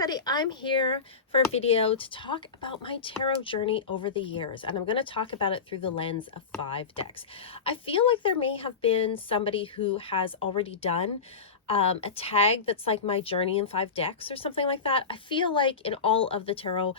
everybody, I'm here for a video to talk about my tarot journey over the years, and I'm going to talk about it through the lens of 5 decks. I feel like there may have been somebody who has already done a tag that's like my journey in 5 decks or something like that. I feel like in all of the tarot,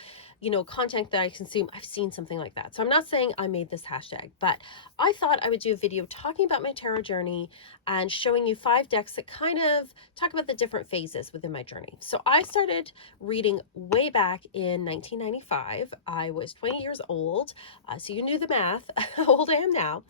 content that I consume, I've seen something like that. So I'm not saying I made this hashtag, but I thought I would do a video talking about my tarot journey and showing you 5 decks that kind of talk about the different phases within my journey. So I started reading way back in 1995. I was 20 years old, so you knew the math, how old I am now.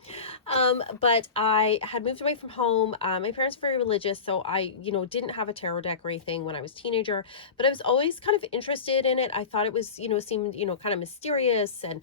But I had moved away from home. My parents were very religious, so I, didn't have a tarot deck or anything when I was a teenager, but I was always kind of interested in it. I thought it was, seemed, kind of mysterious and,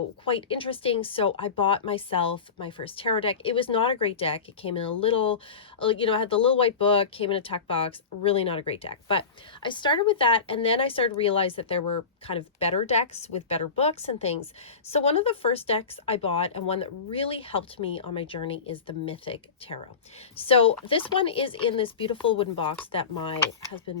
quite interesting. So I bought myself my first tarot deck. It was not a great deck. It came in a little, I had the little white book, came in a tuck box, really not a great deck. But I started with that, and then I started to realize that there were kind of better decks with better books and things. So one of the first decks I bought, and one that really helped me on my journey, is the Mythic Tarot. So this one is in this beautiful wooden box that my husband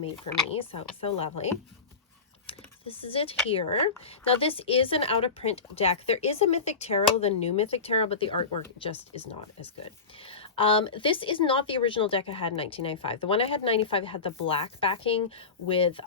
made for me. So lovely. This is it here. Now this is an out of print deck. There is a Mythic Tarot, the new Mythic Tarot, but the artwork just is not as good. This is not the original deck I had in 1995. The one I had in 95 had the black backing with,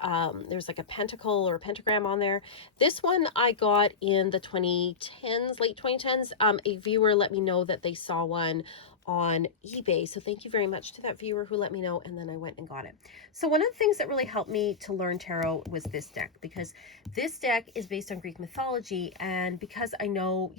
there's like a pentacle or a pentagram on there. This one I got in the 2010s, late 2010s. A viewer let me know that they saw one on eBay. So thank you very much to that viewer who let me know, and then I went and got it. So one of the things that really helped me to learn tarot was this deck, because this deck is based on Greek mythology, and because I know,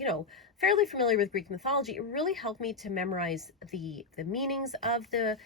fairly familiar with Greek mythology, it really helped me to memorize the meanings of the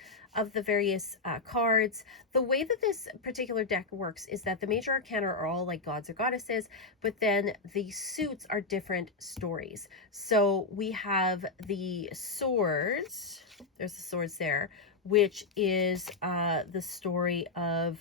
various cards. The way that this particular deck works is that the major arcana are all like gods or goddesses, but then the suits are different stories. So we have the swords, there's the swords there, which is the story of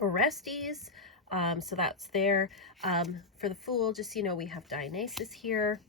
Orestes. So that's there. For the Fool, just so you know, we have Dionysus here.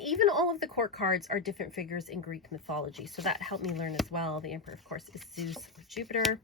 Even all of the court cards are different figures in Greek mythology, so that helped me learn as well. The Emperor, of course, is Zeus or Jupiter.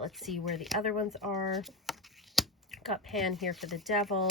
Let's see where the other ones are. Got Pan here for the Devil.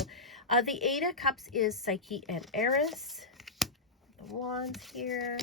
The Eight of Cups is Psyche and Eris. The Wands here.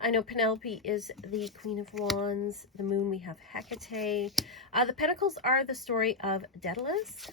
I know Penelope is the Queen of Wands. The Moon, we have Hecate. The Pentacles are the story of Daedalus.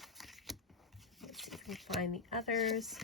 Let's see if we can find the others.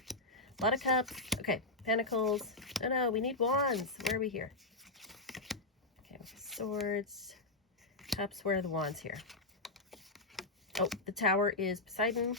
A lot of cups. Okay, pentacles. No, we need wands. Where are we here? Okay, swords, cups. Where are the wands here? Oh, the Tower is Poseidon.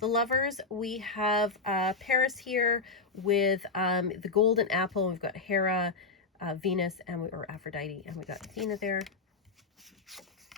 The Lovers, we have Paris here with the golden apple. We've got Hera, Venus, or Aphrodite, and we got Athena there.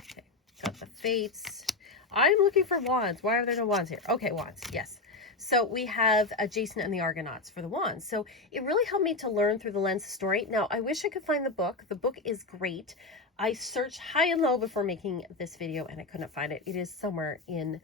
Okay, got the Fates. I'm looking for wands. Why are there no wands here? Okay, wands. Yes. So we have Jason and the Argonauts for the wands. So it really helped me to learn through the lens of story. Now, I wish I could find the book. The book is great. I searched high and low before making this video, and I couldn't find it. It is somewhere in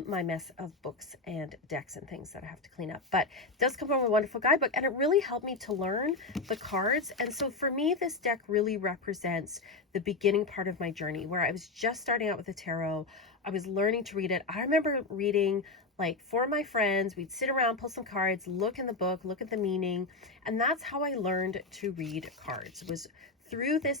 my mess of books and decks and things that I have to clean up. But it does come from a wonderful guidebook, and it really helped me to learn the cards. And so for me, this deck really represents the beginning part of my journey, where I was just starting out with the tarot. I was learning to read it. I remember reading, like, for my friends. We'd sit around, pull some cards, look in the book, look at the meaning, and that's how I learned to read cards, was through this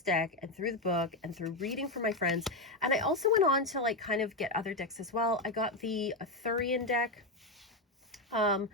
deck and through the book and through reading from my friends. And I also went on to kind of get other decks as well. I got the Arthurian deck. I've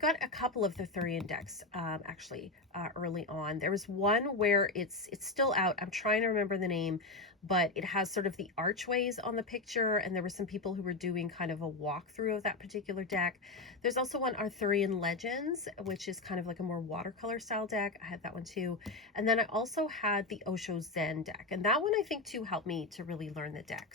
got a couple of the Arthurian decks actually early on. There was one where it's still out. I'm trying to remember the name, but it has sort of the archways on the picture, and there were some people who were doing kind of a walkthrough of that particular deck. There's also one, Arthurian Legends, which is kind of like a more watercolor style deck. I had that one too. And then I also had the Osho Zen deck, and that one I think too helped me to really learn the deck.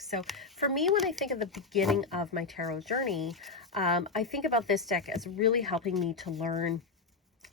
So for me, when I think of the beginning of my tarot journey, I think about this deck as really helping me to learn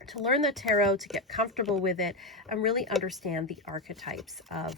the tarot, to get comfortable with it, and really understand the archetypes of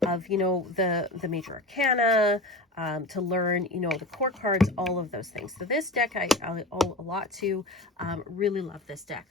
the major arcana, to learn, the court cards, all of those things. So this deck I owe a lot to. Really love this deck.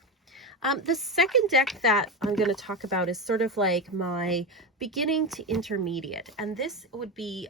The second deck that I'm going to talk about is sort of like my beginning to intermediate. And this would be,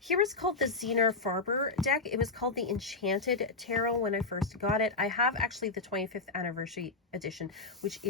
here is called the Zener Farber deck. It was called the Enchanted Tarot when I first got it. I have actually the 25th anniversary edition, which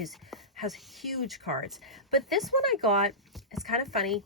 has huge cards. But this one I got, it's kind of funny.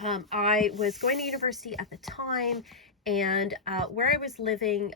I was going to university at the time, and where I was living,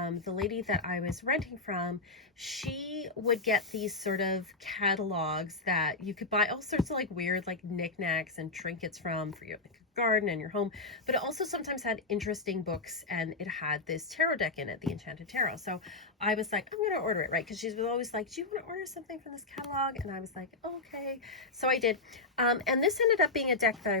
the lady that I was renting from, she would get these sort of catalogs that you could buy all sorts of like weird like knickknacks and trinkets from for your like, garden and your home, but it also sometimes had interesting books, and it had this tarot deck in it, the Enchanted Tarot. So I was like, I'm going to order it, right? Because she was always like, do you want to order something from this catalog? And I was like, okay. So I did. And this ended up being a deck that I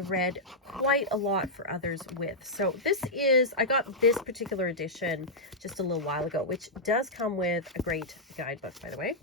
read quite a lot for others with. So I got this particular edition just a little while ago, which does come with a great guidebook, by the way.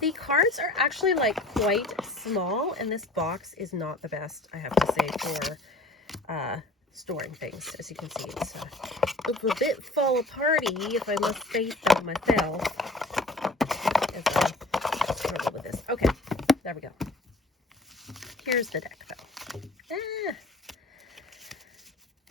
The cards are actually like quite small, and this box is not the best, I have to say, for storing things. As you can see, it's a bit fall aparty, if I must say so myself, as I struggle with this. Okay, there we go. Here's the deck, though.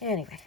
Anyway,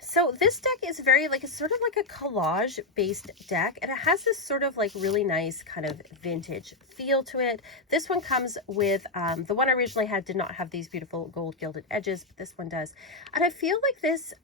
so this deck is very like, it's sort of like a collage based deck, and it has this sort of like really nice kind of vintage feel to it. This one comes with, the one I originally had did not have these beautiful gold gilded edges, but this one does. And I feel like this,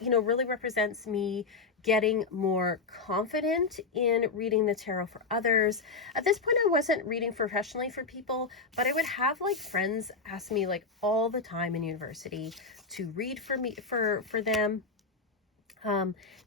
you know, really represents me getting more confident in reading the tarot for others. At this point, I wasn't reading professionally for people, but I would have like friends ask me like all the time in university to read for me, for them.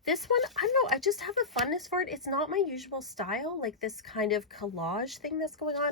This one, I don't know, I just have a funness for it. It's not my usual style, like this kind of collage thing that's going on,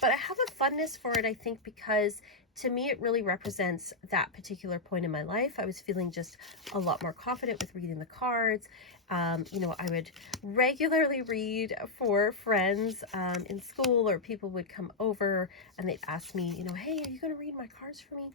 but I have a funness for it, I think, because to me, it really represents that particular point in my life. I was feeling just a lot more confident with reading the cards. You know, I would regularly read for friends in school, or people would come over and they'd ask me, you know, hey, are you going to read my cards for me?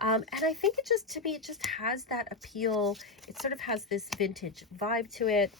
And I think it just, to me, it just has that appeal. It sort of has this vintage vibe to it.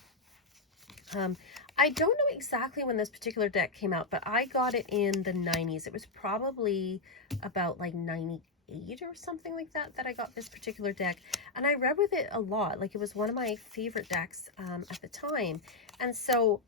I don't know exactly when this particular deck came out, but I got it in the 90s. It was probably about like 98 or something like that I got this particular deck, and I read with it a lot. Like, it was one of my favorite decks at the time. And so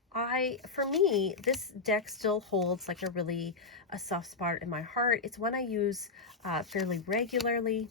for me, this deck still holds like a soft spot in my heart. It's one I use fairly regularly.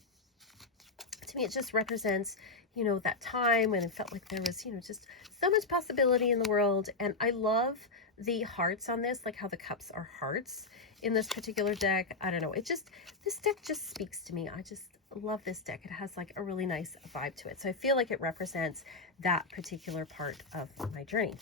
To me, it just represents, you know, that time when it felt like there was, you know, just so much possibility in the world. And I love the hearts on this, like how the cups are hearts in this particular deck. I don't know, this deck just speaks to me. I just love this deck. It has like a really nice vibe to it. So I feel like it represents that particular part of my journey.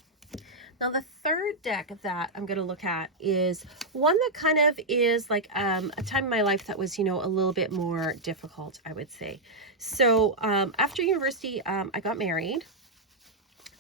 Now, the third deck that I'm going to look at is one that kind of is like a time in my life that was, you know, a little bit more difficult, I would say. So after university, I got married,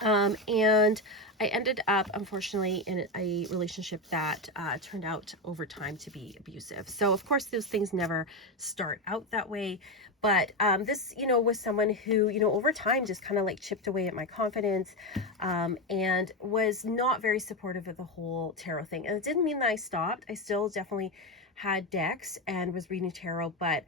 and I ended up, unfortunately, in a relationship that turned out over time to be abusive. So, of course, those things never start out that way. But this, you know, was someone who, you know, over time just kind of like chipped away at my confidence, and was not very supportive of the whole tarot thing. And it didn't mean that I stopped. I still definitely had decks and was reading tarot, but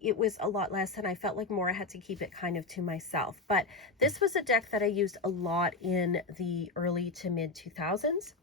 it was a lot less, and I felt like more I had to keep it kind of to myself. But this was a deck that I used a lot in the early to mid 2000s.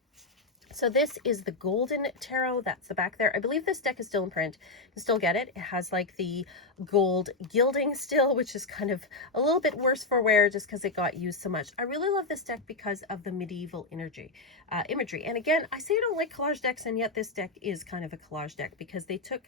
So this is the Golden Tarot. That's the back there. I believe this deck is still in print. You can still get it. It has like the gold gilding still, which is kind of a little bit worse for wear just because it got used so much. I really love this deck because of the medieval imagery. And again, I say I don't like collage decks, and yet this deck is kind of a collage deck because they took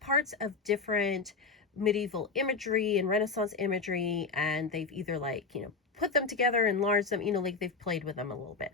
parts of different medieval imagery and Renaissance imagery, and they've either like, you know, put them together, enlarged them, you know, like they've played with them a little bit.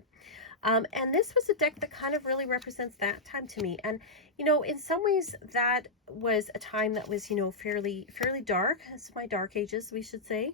And this was a deck that kind of really represents that time to me. And, you know, in some ways that was a time that was, you know, fairly dark. It's my dark ages, we should say.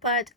But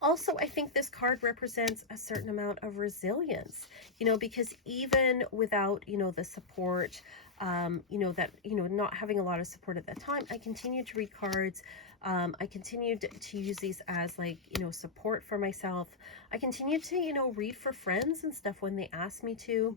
also, I think this card represents a certain amount of resilience, you know, because even without, you know, the support you know, that, you know, not having a lot of support at that time, I continued to read cards. I continued to use these as like, you know, support for myself. I continued to, you know, read for friends and stuff when they asked me to.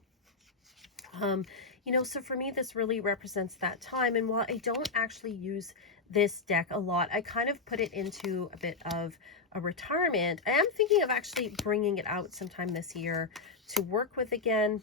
You know, so for me, this really represents that time. And while I don't actually use this deck a lot, I kind of put it into a bit of a retirement. I am thinking of actually bringing it out sometime this year to work with again.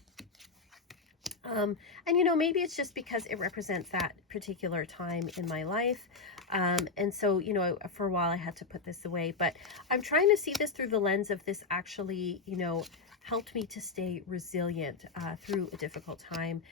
And, you know, maybe it's just because it represents that particular time in my life. And so, you know, for a while I had to put this away, but I'm trying to see this through the lens of this actually, you know, helped me to stay resilient through a difficult time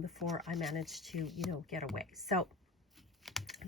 before I managed to, you know, get away. So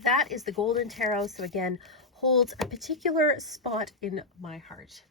that is the Golden Tarot. So again, holds a particular spot in my heart.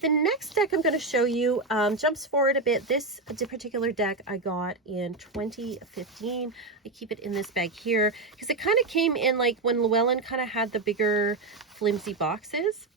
The next deck I'm going to show you jumps forward a bit. This particular deck I got in 2015. I keep it in this bag here because it kind of came in like when Llewellyn kind of had the bigger flimsy boxes.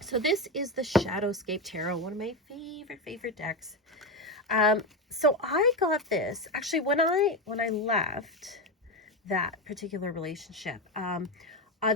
So this is the Shadowscape Tarot, one of my favorite decks. So I got this actually when I left that particular relationship.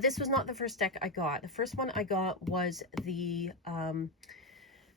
This was not the first deck I got. The first one I got was the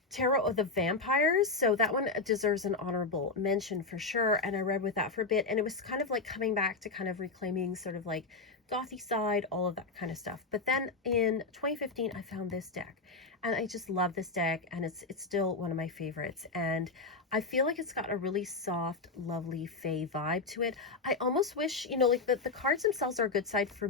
Tarot of the Vampires. So that one deserves an honorable mention for sure. And I read with that for a bit. And it was kind of like coming back to kind of reclaiming sort of like gothy side, all of that kind of stuff. But then in 2015, I found this deck. And I just love this deck. And it's still one of my favorites. And I feel like it's got a really soft, lovely fae vibe to it. I almost wish, you know, like the cards themselves are a good side for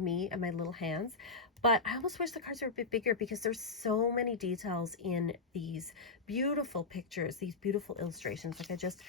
me and my little hands. But I almost wish the cards were a bit bigger because there's so many details in these beautiful pictures, these beautiful illustrations. Like I just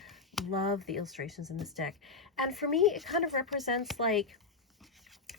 love the illustrations in this deck. And for me, it kind of represents like,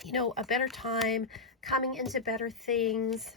you know, a better time, coming into better things,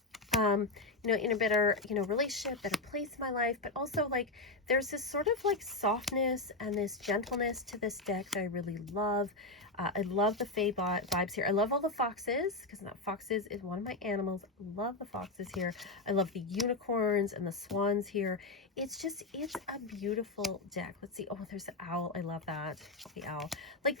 you know, in a better, you know, relationship, better place in my life. But also like there's this sort of like softness and this gentleness to this deck that I really love. I love the fae vibes here. I love all the foxes because foxes is one of my animals. Love the foxes here. I love the unicorns and the swans here. It's just, it's a beautiful deck. Let's see. Oh, there's the owl. I love that. The owl. Like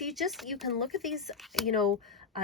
you can look at these, you know,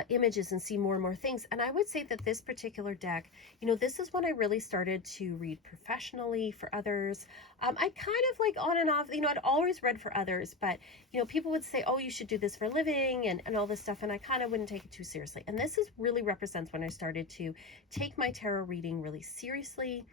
images and see more and more things. And I would say that this particular deck, you know, this is when I really started to read professionally for others. I kind of like on and off, you know, I'd always read for others, but, you know, people would say, oh, you should do this for a living and all this stuff. And I kind of wouldn't take it too seriously. And this is really represents when I started to take my tarot reading really seriously.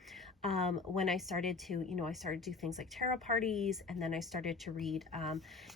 When I started to, you know, I started to do things like tarot parties, and then I started to read,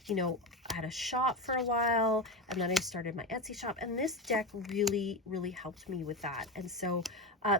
you know, I had a shop for a while, and then I started my Etsy shop, and this deck really, really helped me with that. And so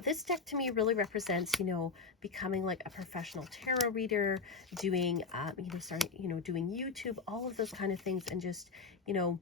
this deck to me really represents, you know, becoming like a professional tarot reader, doing, you know, starting, you know, doing YouTube, all of those kind of things, and just, you know,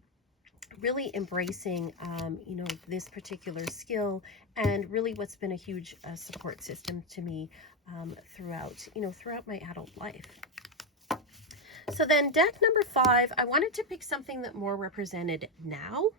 really embracing, you know, this particular skill, and really what's been a huge support system to me throughout, you know, throughout my adult life. So then deck number 5, I wanted to pick something that more represented now.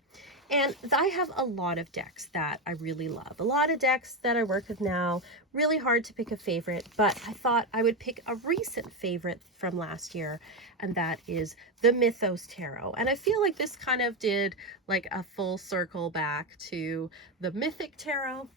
And I have a lot of decks that I really love. A lot of decks that I work with now. Really hard to pick a favorite, but I thought I would pick a recent favorite from last year, and that is the Mythos Tarot. And I feel like this kind of did like a full circle back to the Mythic Tarot,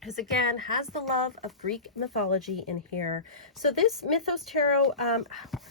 because again has the love of Greek mythology in here. So this Mythos Tarot,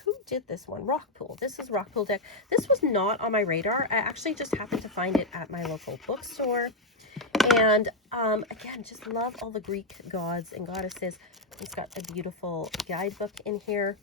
who did this one? Rockpool. This is Rockpool deck. This was not on my radar. I actually just happened to find it at my local bookstore. And again, just love all the Greek gods and goddesses. It's got a beautiful guidebook in here.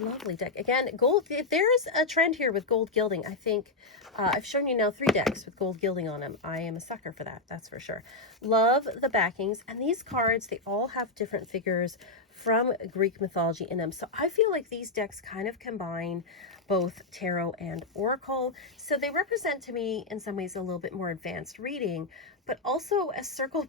Lovely deck. Again, gold. There's a trend here with gold gilding. I think I've shown you now 3 decks with gold gilding on them. I am a sucker for that, that's for sure. Love the backings. And these cards, they all have different figures from Greek mythology in them. So I feel like these decks kind of combine both tarot and oracle. So they represent to me in some ways a little bit more advanced reading, but also a circle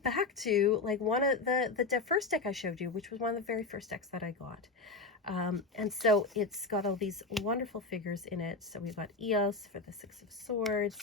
back to like one of the first deck I showed you, which was one of the very first decks that I got. And so it's got all these wonderful figures in it. So we've got Eos for the 6 of Swords.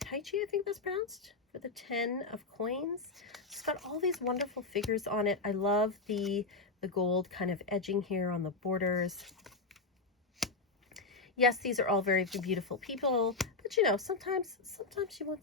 Taichi, I think that's pronounced, for the 10 of Coins. It's got all these wonderful figures on it. I love the the gold kind of edging here on the borders. Yes, these are all very beautiful people, but you know, sometimes you want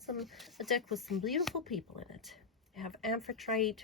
a deck with some beautiful people in it. I have Amphitrite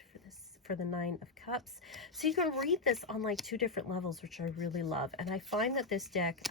for the Nine of Cups. So you can read this on like 2 different levels, which I really love. And I find that this deck,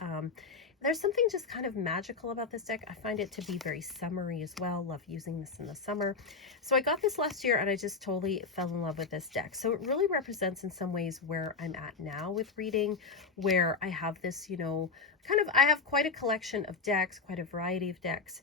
there's something just kind of magical about this deck. I find it to be very summery as well. Love using this in the summer. So I got this last year and I just totally fell in love with this deck. So it really represents in some ways where I'm at now with reading, where I have this, you know, I have quite a collection of decks, quite a variety of decks.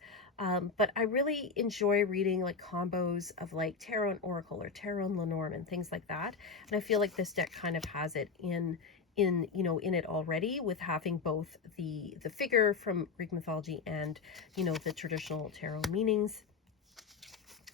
But I really enjoy reading like combos of like Tarot and Oracle or Tarot and Lenormand, things like that. And I feel like this deck kind of has it in it already, with having both the figure from Greek mythology and, you know, the traditional tarot meanings.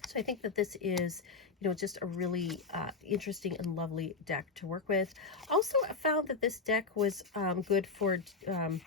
So I think that this is, you know, just a really interesting and lovely deck to work with. Also, I found that this deck was good for, I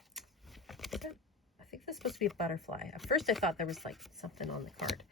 think this is supposed to be a butterfly. At first I thought there was like something on the card.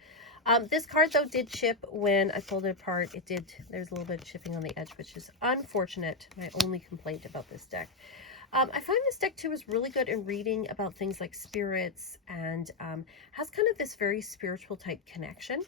This card though did chip when I pulled it apart. It did, there's a little bit of chipping on the edge, which is unfortunate. My only complaint about this deck. I find this deck too is really good in reading about things like spirits, and has kind of this very spiritual type connection.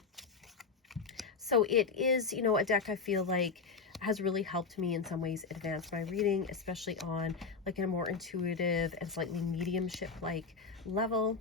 So it is, you know, a deck I feel like has really helped me in some ways advance my reading, especially on like in a more intuitive and slightly mediumship like level.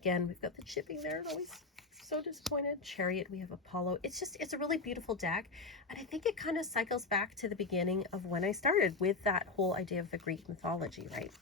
Again, we've got the chipping there. Always so disappointed. Chariot, we have Apollo. It's a really beautiful deck. And I think it kind of cycles back to the beginning of when I started with that whole idea of the Greek mythology, right?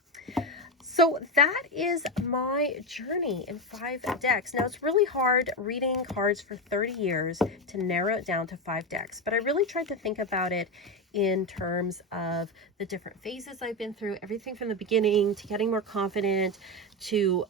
So that is my journey in 5 decks. Now, it's really hard reading cards for 30 years to narrow it down to 5 decks, but I really tried to think about it in terms of the different phases I've been through, everything from the beginning to getting more confident to,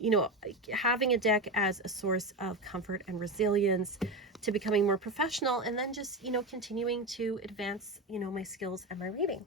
you know, having a deck as a source of comfort and resilience, to becoming more professional, and then just, you know, continuing to advance, you know, my skills and my reading.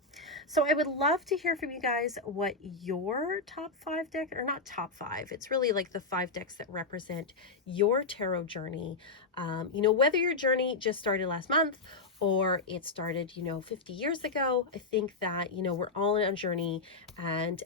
So I would love to hear from you guys what your top 5 deck, or not top 5, it's really like the 5 decks that represent your tarot journey. You know, whether your journey just started last month or it started, you know, 50 years ago, I think that, you know, we're all on a journey, and,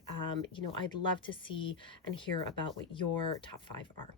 you know, I'd love to see and hear about what your top 5 are.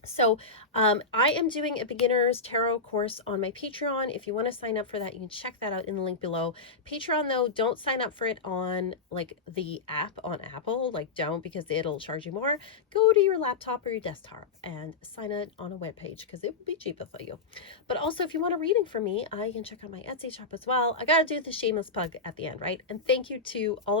So I am doing a beginner's tarot course on my Patreon. If you want to sign up for that, you can check that out in the link below. Patreon though, don't sign up for it on like the app on Apple, like don't, because it'll charge you more. Go to your laptop or your desktop and sign it on a web page, because it will be cheaper for you. But also, if you want a reading from me, you can check out my Etsy shop as well. I gotta do the shameless plug at the end, right? And thank you to all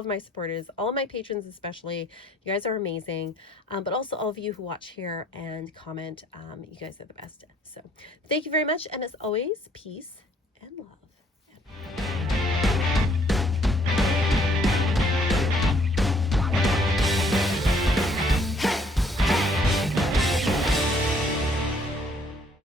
of my supporters, all of my patrons especially. You guys are amazing. But also all of you who watch here and comment. You guys are the best. So thank you very much. And as always, peace and love.